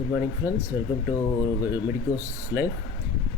Good morning friends, welcome to medicos life.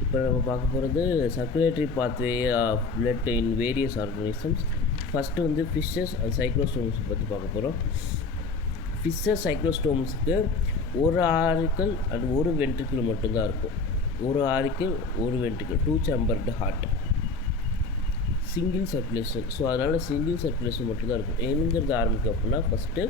இப்போ நம்ம பார்க்க போகிறது circulatory pathway of blood in various organisms. First வந்து ஃபிஷ்ஷஸ் அண்ட் சைக்ளோஸ்டோம்ஸ் பற்றி பார்க்க போகிறோம். ஃபிஷ்ஷஸ் சைக்ளோஸ்டோம்ஸுக்கு ஒரு ஆரிக்கல் அண்ட் ஒரு வென்ட்ரிக்கிள் மட்டும்தான் இருக்கும். ஒரு ஆரிக்கல் ஒரு ventricle, 2 chambered heart, single circulation. So அதனால் சிங்கிள் சர்க்குலேஷன் மட்டும்தான் இருக்கும். எங்கிறது ஆரம்பிக்கும் அப்படின்னா ஃபஸ்ட்டு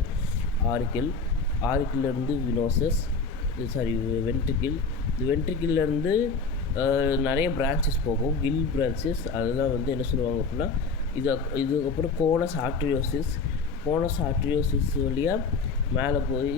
ஆரிக்கிலேருந்து வென்ட்ரிக்கிள். இந்த வென்ட்ரிக்கிள்லேருந்து நிறைய பிரான்ச்சஸ் போகும், கில் பிரான்ச்சஸ். அதெல்லாம் வந்து என்ன சொல்லுவாங்க அப்படின்னா இதுக்கப்புறம் கோனஸ் ஆர்ட்ரியோசிஸ் வழியாக மேலே போய்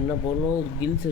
என்ன பண்ணணும், கில்ஸை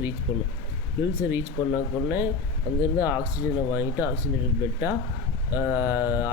ரீச் பண்ண அங்கேருந்து ஆக்சிஜனை வாங்கிட்டு ஆக்சிஜனேட்டட் பிளட்டாக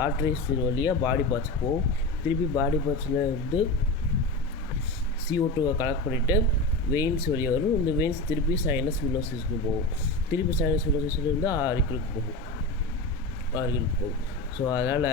ஆர்ட்ரிஸ் வழியாக பாடி பார்ட்ஸ் போகும். திருப்பி பாடி பார்ட்ஸில் வந்து CO2 கலெக்ட் பண்ணிவிட்டு வெயின்ஸ் வழியாக வரும். இந்த வெயின்ஸ் திருப்பி சைனஸ் வினோசிஸ்க்கு போகும். திருப்பி சைனஸ் வினோசிஸ்லேருந்து ஆரிக்கிளுக்கு போகும். ஸோ அதனால்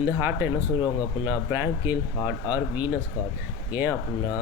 இந்த ஹார்ட்டை என்ன சொல்லுவாங்க அப்படின்னா branchial heart or venous heart. ஏன் அப்படின்னா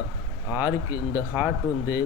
இந்த ஹார்ட் வந்து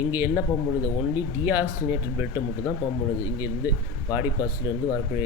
இங்கே என்ன பம்ப் பண்ணுது, ஒன்லி டீஆக்சிஜனேட்டட் பிளட்டை மட்டும் தான் பம்ப் பண்ணுது. இங்கேருந்து பாடி பார்ட்ஸ்லேருந்து வரக்கூடிய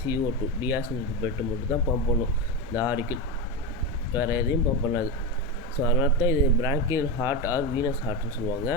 CO2 டீஆக்சிஜனேட்டட் பிளட்டை மட்டும் தான் பம்ப் பண்ணும் இந்த ஆரிக்கிள், வேறு எதையும் பம்ப் பண்ணாது. ஸோ அதனால தான் இது பிராங்கியல் ஹார்ட் ஆர் வீனஸ் ஹார்ட்னு சொல்லுவாங்க.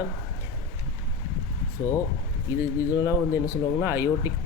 ஸோ இதெல்லாம் வந்து என்ன சொல்லுவாங்கன்னா அயோட்டிக்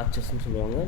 ஆர்ச்சஸ்ன்னு சொல்லுவாங்க.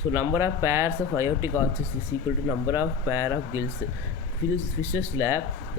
So number of pairs of aortic arches is equal to number of pair of gills. ஃபிஷ்ஷஸில்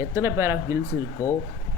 எத்தனை பேர் ஆஃப் கில்ஸ் இருக்கோ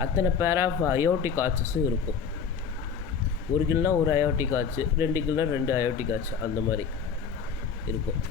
அத்தனை பேர் ஆஃப் அயோட்டிக் ஆர்ச்சஸும் இருக்கும். ஒரு கில்னால் ஒரு அயோட்டிக் ஆர்ச்சு, 2 கில்னால் 2 அயோட்டிக் ஆர்ச்சு, அந்த மாதிரி இருக்கும்.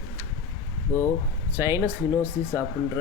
ஸோ சைனஸ் வினோசிஸ் அப்படின்ற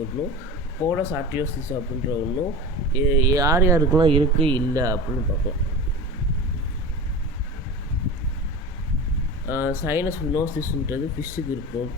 ஒன்றும் கோனஸ் ஆர்ட்ரியோசிஸ் அப்படின்ற ஒன்றும் யாருக்கெல்லாம் இருக்குது இல்லை அப்படின்னு பார்க்கலாம். சைனஸ் வினோசிஸ்ன்றது ஃபிஷ்ஷுக்கு இருக்கும்,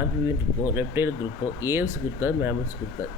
ஆம்பிபியன் இருக்கும், ரெப்டைலுக்கு இருக்கும், ஏவ்ஸுக்கு இருக்காது, மேமல்ஸுக்கு இருக்காது.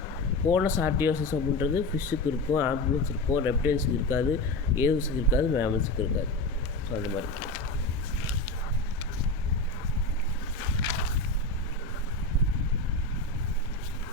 கோனஸ் ஆர்ட்ரியோசிஸ் அப்படின்றது ஃபிஷ்ஷுக்கு இருக்கும், ஆம்பிபியன்ஸ் இருக்கும், ரெப்டைல்ஸுக்கு இருக்காது, ஏவ்ஸுக்கு இருக்காது, மேமல்ஸுக்கு இருக்காது. ஸோ அந்த மாதிரி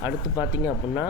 அடுத்து பார்த்தீங்க அப்படின்னா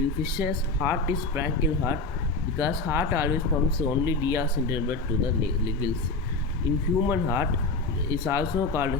in fishes heart is branchial heart because heart always pumps only deoxygenated blood to the gills. In human heart is also called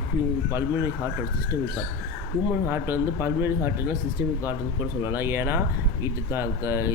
pulmonary heart or systemic heart. Human heart வந்து பல்மனரி ஹார்ட்னா systemic ஹார்ட்னு கூட சொல்லலாம். ஏன்னா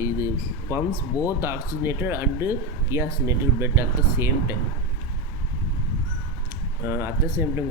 இது pumps both oxygenated and deoxygenated blood at the same time.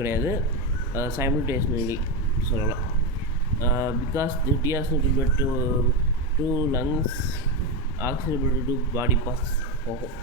கிடையாது, simultaneously சொல்லலாம். Because the deoxygenated blood to lungs, oxygen blood to body parts போகும்.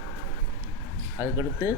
அதுக்கடுத்து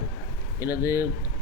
எனது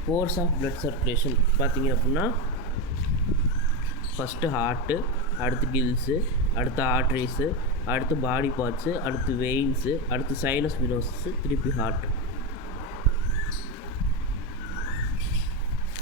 கோர்ஸ் ஆஃப் பிளட் சர்க்குலேஷன் பார்த்தீங்க அப்படின்னா ஃபஸ்ட்டு ஹார்ட்டு, அடுத்து கில்ஸு, அடுத்து ஆர்ட்ரிஸு, அடுத்து பாடி பார்ட்ஸு, அடுத்து வெயின்ஸு, அடுத்து சைனஸ் வினோசிஸு, திருப்பி ஹார்ட்.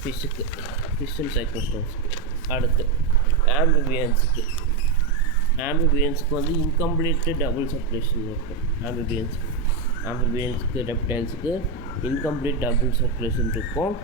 Fish and சைக்ளோஸ்டோம்ஸுக்கு. அடுத்து ஆம்பிபியன்ஸுக்கு வந்து இன்கம்ப்ளீட் டபுள் சர்க்குலேஷன் இருக்கும். ஆம்பிபியன்ஸுக்கு ரெப்டைல்ஸுக்கு இன்கம்ப்ளீட் டபுள் சர்க்குலேஷன் இருக்கும்.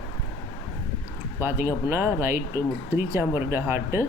பார்த்திங்க அப்படின்னா 3 chambered heart,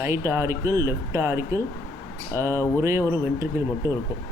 right auricle, left auricle, ஒரே ஒரு வென்ட்ரிக்கிள் மட்டும் இருக்கும்.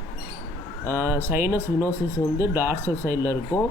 சைனஸ் வினோசிஸ் வந்து டார்சல் சைடில் இருக்கும்,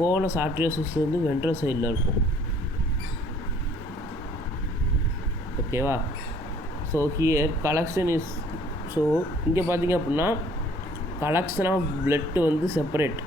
கோனஸ் ஆர்ட்ரியோசிஸ் வந்து வென்ட்ரல் சைடில் இருக்கும். ஓகேவா? So here collection is, so இங்கே பார்த்தீங்க அப்படின்னா கலெக்ஷன் ஆஃப் பிளட்டு வந்து செப்பரேட்,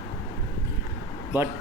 பட்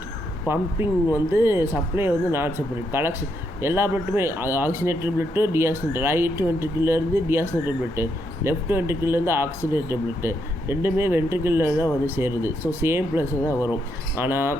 பம்பிங் வந்து சப்ளை வந்து நாட் செப்பரேட். கலெக்ஷன் எல்லா பிளட்டுமே ஆக்சிஜனேட்டட் பிளட்டு, டீஆக்சிஜனேட்டட், ரைட் வென்ட்ரிக்கிள்லேருந்து டீஆக்சிஜனேட்டட் பிளட்டு, லெஃப்ட் வென்ட்ரிக்கிள்லேருந்து ஆக்சிஜனேட்டட் பிளட்டு, ரெண்டுமே வென்ட்ரிக்கிளில் தான் வந்து சேருது. ஸோ சேம் ப்ளஸில் தான் வரும். ஆனால்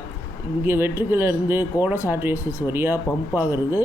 இங்கே வென்ட்ரிக்கிள்லேருந்து கோனஸ் ஆர்ட்ரியோசிஸ் வழியாக பம்ப் ஆகிறது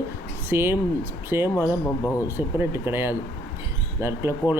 சேமாக தான் பம்ப் ஆகும், செப்பரேட்டு கிடையாது.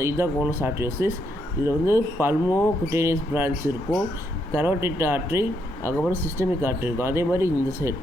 இதுதான் கோனஸ் ஆர்ட்ரியோசிஸ். இதில் வந்து பல்மோ குட்டேனியஸ் பிரான்ச் இருக்கும், கரோட்டிட் ஆர்ட்ரி, அதுக்கப்புறம் சிஸ்டமிக் ஆர்ட்ரி இருக்கும். அதே மாதிரி இந்த side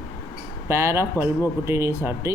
pair of pulmocutaneous artery,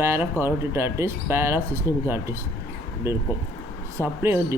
pair of carotid arteries, pair of systemic arteries இப்படி இருக்கும். சப்ளை வந்து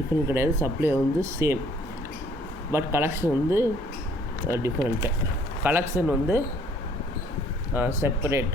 டிஃப்ரெண்ட் கிடையாது, சப்ளை வந்து சேம், பட் கலெக்ஷன் வந்து டிஃப்ரெண்ட்டு. கலெக்ஷன் வந்து separate.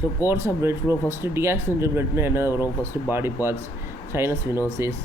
So course of blood flow first deoxygenated பிளட்னா என்ன வரும்? First body parts, sinus venosus,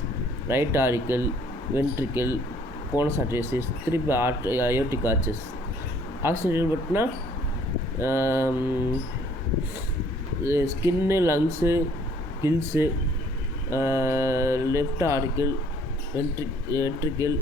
right auricle, ventricle, conus arteriosus, திருப்பி அயோர்டிக் ஆர்ச்சஸ். ஆக்சிஜனேட்டட் பிளட்னா skin, lungs, gills, left auricle, ventricle,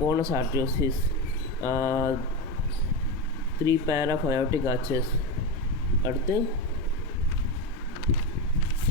conus arteriosus, 3 pair of aortic arches. அடுத்து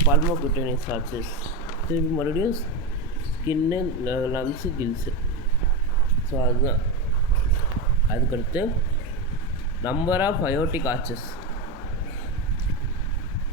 பல்மோகுட்டேனியஸ் arches. திருப்பி மறுபடியும் skin, lungs, kills. So அதுதான். அதுக்கடுத்து number of aortic arches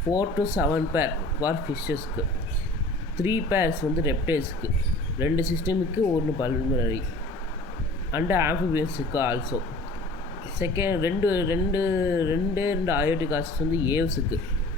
4 to 7 pair for ஃபிஷ்ஷஸ்க்கு, 3 pairs வந்து ரெப்டைல்ஸ்க்கு, 2 சிஸ்டமுக்கு, 1 பல்மனரி அண்ட் ஆம்பிபியன்ஸுக்கு ஆல்சோ. ரெண்டு அயோர்டிக் ஆர்ச்சஸ் வந்து ஏவ்ஸுக்கு,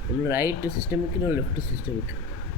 ஒன்று ரைட்டு சிஸ்டமுக்கு, இன்னொன்று லெஃப்ட் சிஸ்டமுக்கு.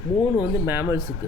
3 வந்து மேமல்ஸுக்கு,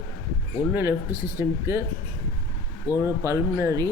ஒன்று லெஃப்ட் சிஸ்டமுக்கு, ஒன்று பல்மனரி.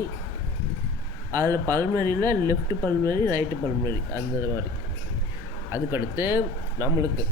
அதில் பல்மனரியில் லெஃப்ட் பல்மனரி, ரைட்டு பல்மனரி, அந்த மாதிரி. அதுக்கடுத்து நம்மளுக்கு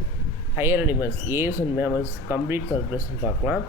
higher animals, aves and mammals complete circulation பார்க்கலாம்.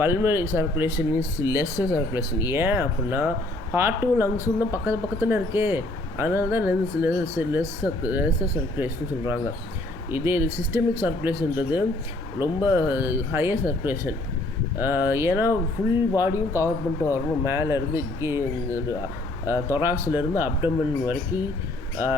Pulmonary circulation is lesser circulation. ஏன் அப்படின்னா ஹார்ட்டும் லங்ஸும் தான் பக்கத்தில் இருக்கே, அதனால தான் லெஸ்ஸர் சர்க்குலேஷன் சொல்கிறாங்க. இதே சிஸ்டமிக் சர்க்குலேஷன்றது ரொம்ப ஹையர் சர்க்குலேஷன். ஏன்னா ஃபுல் பாடியும் கவர் பண்ணிட்டு வரணும். மேலேருந்து தொராக்ஸ்லேருந்து அப்டமன் வரைக்கும்,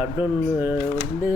அப்டமன் வந்து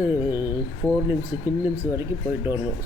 4 limbs, கின் லிம்ஸ் வரைக்கும் போயிட்டு வரணும்.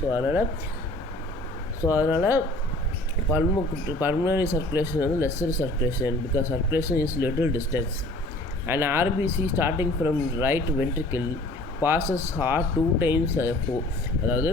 ஸோ அதனால் pulmonary circulation வந்து lesser circulation because circulation is little distance. And RBC starting from right ventricle passes heart 2 times FO. அதாவது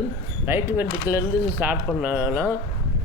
ரைட் வென்ட்ரிக்கிலேருந்து ஸ்டார்ட் பண்ணாங்கன்னா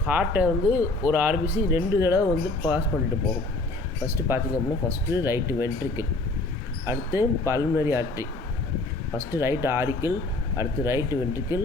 ஹார்ட்டை வந்து ஒரு ஆர்பிசி 2 தடவை வந்து பாஸ் பண்ணிட்டு போகும். ஃபஸ்ட்டு பார்த்திங்க அப்படின்னா ஃபஸ்ட்டு ரைட்டு வென்ட்ரிக்கிள், அடுத்து pulmonary artery. First right auricle, அடுத்து ரைட்டு வென்ட்ரிக்கிள்,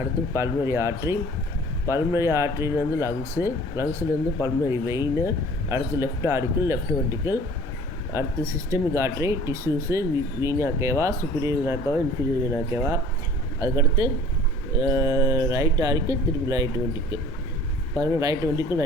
அடுத்து பல்மனரி ஆர்ட்ரி. பல்மனரி ஆர்ட்ரியிலேருந்து லங்ஸ்லேருந்து பல்மனரி வெயின், அடுத்து லெஃப்ட் ஆரிக்கிள், லெஃப்ட் வென்ட்ரிக்கிள், அடுத்து systemic artery, tissues, vena cava, superior vena cava, inferior vena cava. அதுக்கடுத்து ரைட் ஆரிக்கிள், திருப்பி right ventricle. பாருங்கள், right ventricle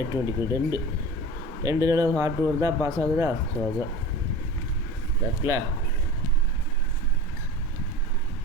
ரெண்டு தடவை ஹார்ட் வருதா, பாஸ் ஆகுதா? ஸோ அதுதான் இருக்குல்ல.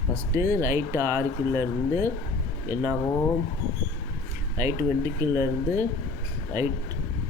ஃபஸ்ட்டு ரைட் ஆரிக்கிள்லேருந்து என்னாகும், ரைட் வென்ட்ரிக்கிள்லேருந்து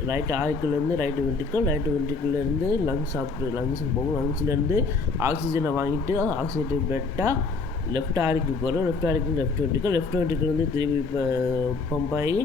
ரைட் ஆரிக்கிள்லேருந்து ரைட்டு வென்ட்ரிக்கிள்லேருந்து லங்ஸுக்கு போகும். லங்ஸ்லேருந்து ஆக்சிஜனை வாங்கிட்டு ஆக்சிஜனேட்டட் பிளட்டாக லெஃப்ட் ஆரிக்கிளுக்கு வரும். லெஃப்ட் வென்ட்ரிக்கிள்லேருந்து திரும்பி பம்ப் ஆகி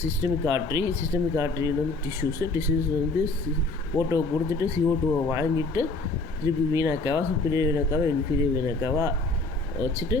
சிஸ்டமிக் ஆர்ட்ரியிலேருந்து டிஷ்யூஸ்லேருந்து ஓட்டோவை கொடுத்துட்டு CO2 வாங்கிட்டு திருப்பி வீணாக்காவா, சுப்பீரியர் வீணாக்காவா, இன்ஃபீரியர் வீணாக்காவா வச்சுட்டு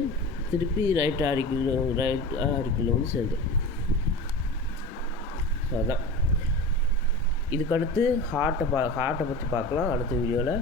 திருப்பி ரைட் ஆரிக்கிளில் வந்து சேர்ந்து. அதுதான். இதுக்கடுத்து ஹார்ட்டை பற்றி பார்க்கலாம் அடுத்த வீடியோவில்.